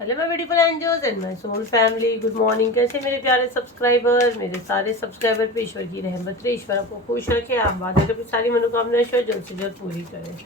Hello my beautiful angels and my soul family, good morning. कैसे मेरे प्यारे subscriber, मेरे सारे सब्सक्राइबर पे ईश्वर की रहमत रहे, ईश्वर आपको खुश रखे, आप बातें कभी सारी मनोकामनाएं ईश्वर जल्द से जल्द पूरी करें।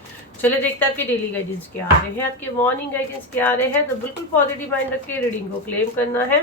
चले देखते हैं आपके डेली गाइडेंस क्या आ रहे हैं, आपके मॉर्निंग गाइडेंस क्या आ रहे हैं। तो बिल्कुल पॉजिटिव माइंड रख के रीडिंग को क्लेम करना है।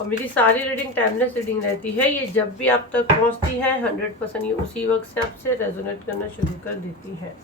और मेरी सारी रीडिंग टाइमलेस रीडिंग रहती है, ये जब भी आप तक पहुंचती है 100% ये उसी वक्त से आपसे रेजोनेट करना शुरू कर देती है।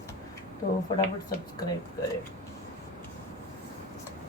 तो फटाफट सब्सक्राइब करें।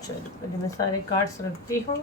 चलो पहले मैं सारे कार्ड्स रखती हूँ,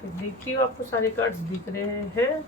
फिर देखती हूँ आपको सारे कार्ड्स दिख रहे हैं।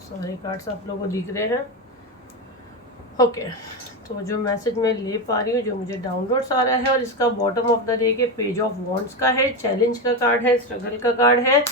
सारे कार्ड्स आप लोगों को दिख रहे हैं। ओके, तो जो मैसेज मैं ले पा रही हूँ, जो मुझे डाउनलोड्स आ रहा है, और इसका बॉटम ऑफ द डे के पेज ऑफ वॉन्ड्स का है, चैलेंज का कार्ड है, स्ट्रगल का कार्ड है,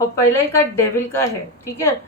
और पहला ही कार्ड डेविल का है। ठीक है,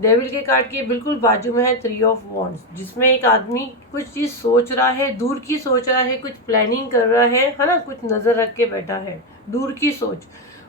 डेविल के कार्ड के बिल्कुल बाजू में है 3 ऑफ वॉन्ड्स, जिसमें एक आदमी कुछ चीज़ सोच रहा है, दूर की सोच रहा है, कुछ प्लानिंग कर रहा है ना, कुछ नज़र रख के बैठा है, दूर की सोच।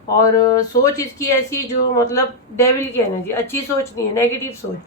और सोच इसकी ऐसी जो मतलब डेविल की एनर्जी, अच्छी सोच नहीं है, नेगेटिव सोच।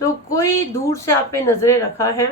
तो कोई दूर से आप पे नज़रें रखा है,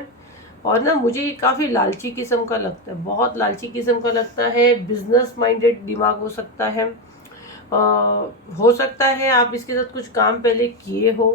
और ना मुझे काफ़ी लालची किस्म का लगता है, बहुत लालची किस्म का लगता है। बिजनेस माइंडेड दिमाग हो सकता है। हो सकता है आप इसके साथ कुछ काम पहले किए हो,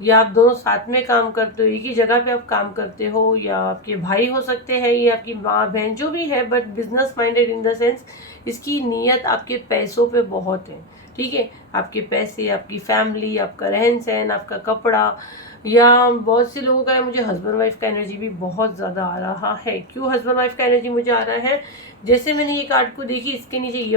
या आप दोनों साथ में काम करते हो, एक ही जगह पे आप काम करते हो, या आपके भाई हो सकते हैं, या आपकी माँ बहन, जो भी है, but business minded in the sense इसकी नीयत आपके पैसों पे बहुत है। ठीक है, आपके पैसे, आपकी फैमिली, आपका रहन सहन, आपका कपड़ा, या बहुत से लोगों का है। मुझे हस्बैंड वाइफ का एनर्जी भी बहुत ज़्यादा आ रहा है। क्यों हस्बैंड वाइफ का एनर्जी मुझे आ रहा है? जैसे मैंने ये कार्ड को देखी, इसके नीचे ये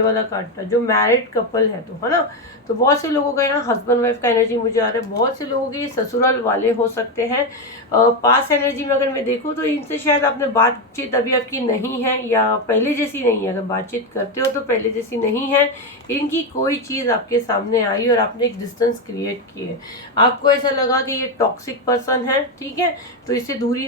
वाला कार्ड था, जो मैरिड कपल है, तो है ना, तो बहुत से लोगों का यहाँ हस्बैंड वाइफ का एनर्जी मुझे आ रहा है। बहुत से लोगों के ससुराल वाले हो सकते हैं। पास एनर्जी में अगर मैं देखूँ तो इनसे शायद आपने बातचीत अभी आपकी नहीं है, या पहले जैसी नहीं है। अगर बातचीत करते हो तो पहले जैसी नहीं है। इनकी कोई चीज़ आपके सामने आई और आपने एक डिस्टेंस क्रिएट किए, आपको ऐसा लगा कि ये टॉक्सिक पर्सन है। ठीक है, तो इससे दूरी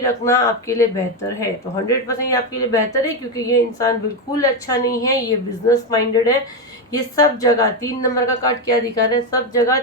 रखना आपके लिए बेहतर है। तो 100% ये आपके लिए बेहतर है, क्योंकि ये इंसान बिल्कुल अच्छा नहीं है, ये बिजनेस माइंडेड है। ये सब जगह 3 नंबर का कार्ड क्या दिखा रहा है, सब जगह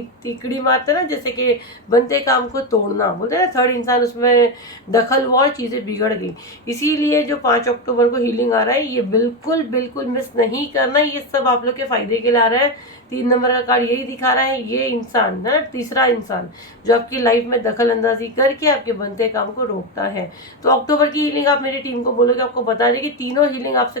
तीकड़ी मारते ना, जैसे कि बनते काम को तोड़ना बोलते हैं ना, थर्ड इंसान उसमें दखल हुआ और चीज़ें बिगड़ गई। इसीलिए जो 5 अक्टूबर को हीलिंग आ रहा है, ये बिल्कुल बिल्कुल मिस नहीं करना। ये सब आप लोग के फायदे के लिए आ रहा है। 3 नंबर का कार्ड यही दिखा रहा है, ये इंसान है, तीसरा इंसान, जो आपकी लाइफ में दखल अंदाजी करके आपके बनते काम को रोकता है। तो अक्टूबर की हीलिंग आप मेरी टीम को बोलोगे, आपको बता देगी, तीनों हीलिंग आपसे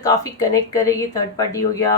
काफ़ी कनेक्ट करेगी। थर्ड पार्टी हो गया,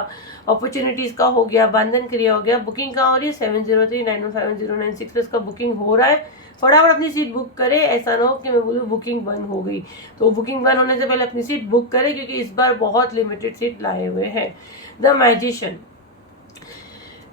अपॉर्चुनिटीज़ का हो गया, बंधन क्रिया हो गया। बुकिंग कहाँ हो रही है? 7039157096 पे इसका बुकिंग हो रहा है। फटाफट अपनी सीट बुक करें, ऐसा ना हो कि मैं बोलूँ बुकिंग बंद हो गई। तो बुकिंग बंद होने से पहले अपनी सीट बुक करें, क्योंकि इस बार बहुत लिमिटेड सीट लाए हुए हैं। द मैजिशियन,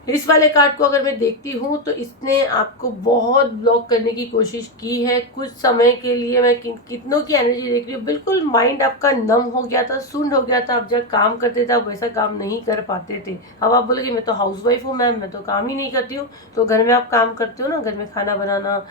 इस वाले कार्ड को अगर मैं देखती हूँ तो इसने आपको बहुत ब्लॉक करने की कोशिश की है कुछ समय के लिए। मैं कितनों की एनर्जी देख रही हूँ, बिल्कुल माइंड आपका नम हो गया था, सुन्न हो गया था। आप जब काम करते थे आप वैसा काम नहीं कर पाते थे। अब आप बोलोगे मैं तो हाउस वाइफ हूँ मैम, मैं तो काम ही नहीं करती हूँ। तो घर में आप काम करते हो ना, घर में खाना बनाना,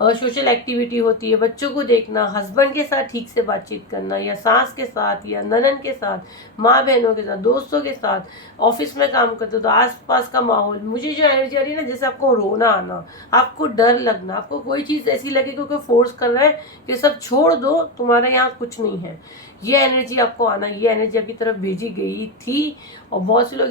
सोशल एक्टिविटी होती है, बच्चों को देखना, हस्बैंड के साथ ठीक से बातचीत करना, या सास के साथ, या ननन के साथ, माँ बहनों के साथ, दोस्तों के साथ, ऑफिस में काम करते हो तो आसपास का माहौल। मुझे जो एनर्जी आ रही है ना, जैसे आपको रोना आना, आपको डर लगना, आपको कोई चीज़ ऐसी लगे कि कोई फोर्स कर रहा है कि सब छोड़ दो, तुम्हारे यहाँ कुछ नहीं है, ये एनर्जी आपको आना, ये एनर्जी आपकी तरफ भेजी गई थी। और बहुत से लोग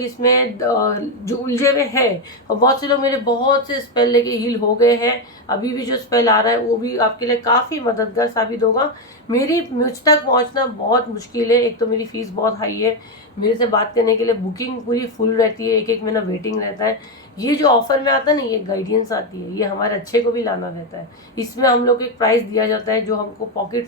इसमें जो उलझे हुए हैं, और बहुत से लोग मेरे बहुत से स्पेल लेके हील हो गए हैं। अभी भी जो स्पेल आ रहा है वो भी आपके लिए काफ़ी मददगार साबित होगा। मेरी मुझ तक पहुंचना बहुत मुश्किल है, एक तो मेरी फीस बहुत हाई है, मेरे से बात करने के लिए बुकिंग पूरी फुल रहती है, एक एक महीना वेटिंग रहता है। ये जो ऑफर में आता है ना, ये गाइडेंस आती है, ये हमारे अच्छे को भी लाना रहता है। इसमें हम लोग को एक प्राइस दिया जाता है जो हमको पॉकेट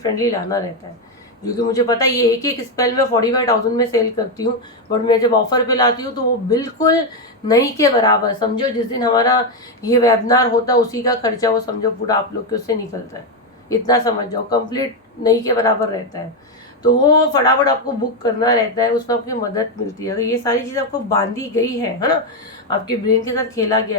फ्रेंडली लाना रहता है, क्योंकि मुझे पता है ये एक एक स्पेल में 45,000 में सेल करती हूँ, बट मैं जब ऑफर पे लाती हूँ तो वो बिल्कुल नहीं के बराबर। समझो जिस दिन हमारा ये वेबिनार होता है उसी का खर्चा वो समझो पूरा आप लोग के उससे निकलता है, इतना समझ जाओ, कंप्लीट नहीं के बराबर रहता है। तो वो फटाफट आपको बुक करना रहता है, उसमें आपकी मदद मिलती है। अगर ये सारी चीज़ आपको बांधी गई है ना, आपके ब्रेन के साथ खेला गया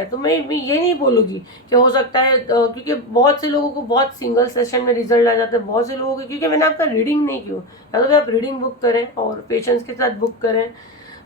है, तो मैं ये नहीं बोलूँगी कि हो सकता है, क्योंकि बहुत से लोगों को बहुत सिंगल सेशन में रिजल्ट आ जाता है, बहुत से लोगों को, क्योंकि मैंने आपका रीडिंग नहीं किया, या तो आप रीडिंग बुक करें और पेशेंस के साथ बुक करें।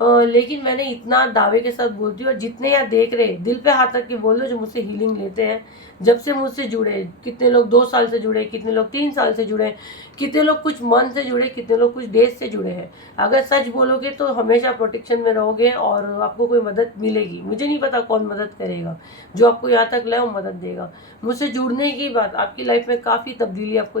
लेकिन मैंने इतना दावे के साथ बोलती हूँ, और जितने यहाँ देख रहे दिल पे हाथ रख के बोल दो जो मुझसे हीलिंग लेते हैं, जब से मुझसे जुड़े, कितने लोग 2 साल से जुड़े, कितने लोग 3 साल से जुड़े, कितने लोग कुछ मंथ से जुड़े, कितने लोग कुछ डेज से जुड़े हैं। अगर सच बोलोगे तो हमेशा प्रोटेक्शन में रहोगे और आपको कोई मदद मिलेगी। मुझे नहीं पता कौन मदद करेगा, जो आपको यहाँ तक लाए वो मदद देगा। मुझसे जुड़ने की बात, आपकी लाइफ में काफ़ी तब्दीली आपको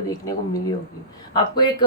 देखने को मिली होगी। आपको एक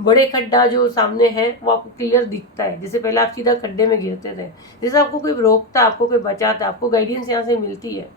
बड़े खड्डा जो सामने है वो आपको क्लियर दिखता है। जैसे पहले आप सीधा खड्डे में गिरते थे, जैसे आपको कोई रोकता, आपको कोई बचाता, आपको गाइडेंस यहाँ से मिलती है।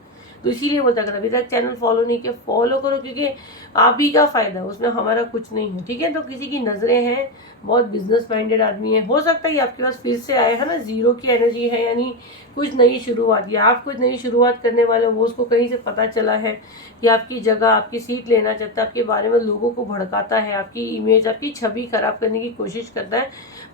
तो इसीलिए बोलता अगर अभी तक चैनल फॉलो नहीं किया फॉलो करो, क्योंकि आप ही का फ़ायदा है, उसमें हमारा कुछ नहीं है, ठीक है। तो किसी की नज़रें हैं, बहुत बिजनेस माइंडेड आदमी है, हो सकता है आपके पास फिर से आए, है ना, जीरो की एनर्जी है, यानी कुछ नई शुरुआत, या आप कुछ नई शुरुआत करने वाले हो, वो उसको कहीं से पता चला है कि आपकी जगह, आपकी सीट लेना चाहता है, आपके बारे में लोगों को भड़काता है, आपकी इमेज, आपकी छवि खराब करने की कोशिश करता है।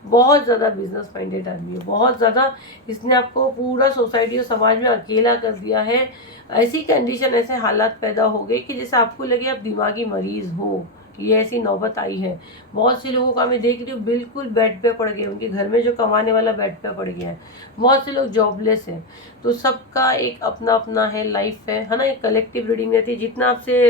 बहुत ज़्यादा बिजनेस माइंडेड आदमी है, बहुत ज़्यादा। इसने आपको पूरा सोसाइटी और समाज में अकेला कर दिया है। ऐसी कंडीशन, ऐसे हालात पैदा हो गए कि जैसे आपको लगे आप दिमागी मरीज हो, ये ऐसी नौबत आई है। बहुत से लोगों का मैं देख रही हूँ बिल्कुल बेड पे पड़ गए, उनके घर में जो कमाने वाला बेड पे पड़ गया है। बहुत से लोग जॉबलेस हैं। तो सबका एक अपना अपना है, लाइफ है ना। एक कलेक्टिव रीडिंग रहती है, जितना आपसे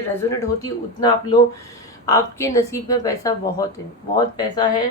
रेजोनेट होती है उतना आप लोग, आपके नसीब में पैसा बहुत है, बहुत पैसा है।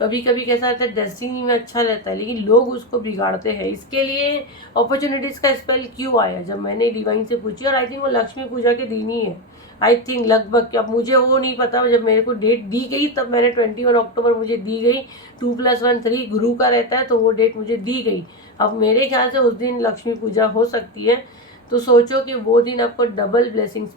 कभी कभी कैसा रहता है, डेस्टिनी में अच्छा रहता है, लेकिन लोग उसको बिगाड़ते हैं। इसके लिए अपॉर्चुनिटीज़ का स्पेल क्यों आया, जब मैंने डिवाइन से पूछी, और आई थिंक वो लक्ष्मी पूजा के दिन ही है, आई थिंक लगभग। क्या मुझे वो नहीं पता, जब मेरे को डेट दी गई तब मैंने 21 अक्टूबर मुझे दी गई। 2+1 3 गुरु का रहता है, तो वो डेट मुझे दी गई। अब मेरे ख्याल से उस दिन लक्ष्मी पूजा हो सकती है। तो सोचो कि वो दिन आपको डबल ब्लेसिंग्स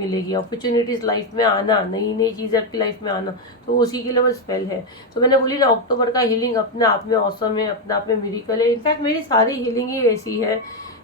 मिलेगी, अपॉर्चुनिटीज़ लाइफ में आना, नई नई चीज़ें आपकी लाइफ में आना, तो उसी के लिए वो स्पेल है। तो मैंने बोली ना, अक्टूबर का हीलिंग अपने आप में ऑसम है, अपने आप में मिरेकल है। इनफैक्ट मेरी सारी हीलिंग ही ऐसी है,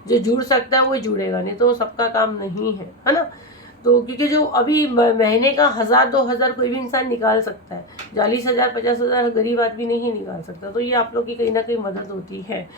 जो जुड़ सकता है वो जुड़ेगा, नहीं तो सबका काम नहीं है ना। तो क्योंकि जो अभी महीने का 1000-2000 कोई भी इंसान निकाल सकता है, 40,000 50,000 गरीब आदमी नहीं निकाल सकता। तो ये आप लोग की कहीं ना कहीं मदद होती है।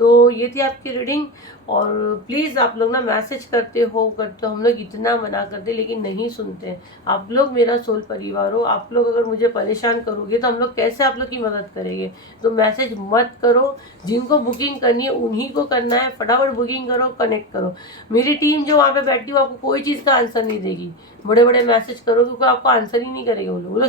तो ये थी आपकी रीडिंग। और प्लीज़ आप लोग ना मैसेज करते हो, हम लोग इतना मना करते लेकिन नहीं सुनते। आप लोग मेरा सोल परिवार हो, आप लोग अगर मुझे परेशान करोगे तो हम लोग कैसे आप लोग की मदद करेंगे। तो मैसेज मत करो, जिनको बुकिंग करनी है उन्हीं को करना है, फटाफट बुकिंग करो, कनेक्ट करो। मेरी टीम जो वहाँ पे बैठी हो आपको कोई चीज़ का आंसर नहीं देगी। बड़े बड़े मैसेज करो, क्योंकि आपको आंसर ही नहीं करेंगे वो लोग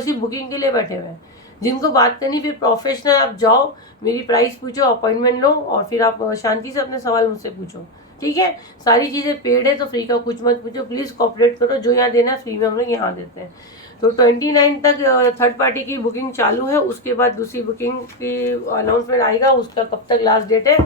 सिर्फ बुकिंग के लिए बैठे हुए हैं। जिनको बात करनी फिर प्रोफेशनल, आप जाओ, मेरी प्राइस पूछो, अपॉइंटमेंट लो, और फिर आप शांति से अपने सवाल मुझसे पूछो, ठीक है। सारी चीज़ें पेड है, तो फ्री का कुछ मत पूछो, प्लीज़ कॉपरेट करो। जो यहाँ देना है फ्री में हम लोग यहाँ देते हैं। तो 29 तक थर्ड पार्टी की बुकिंग चालू है, उसके बाद दूसरी बुकिंग की अनाउंसमेंट आएगा, उसका कब तक लास्ट डेट है।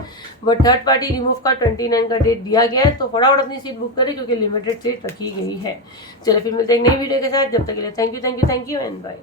बट थर्ड पार्टी रिमूव का 29 का डेट दिया गया है, तो फटाफट अपनी सीट बुक करें, क्योंकि लिमिटेड सीट रखी गई है। चलो फिर मिलते हैं एक नई वीडियो के साथ, जब तक के लिए थैंक यू एंड बाय।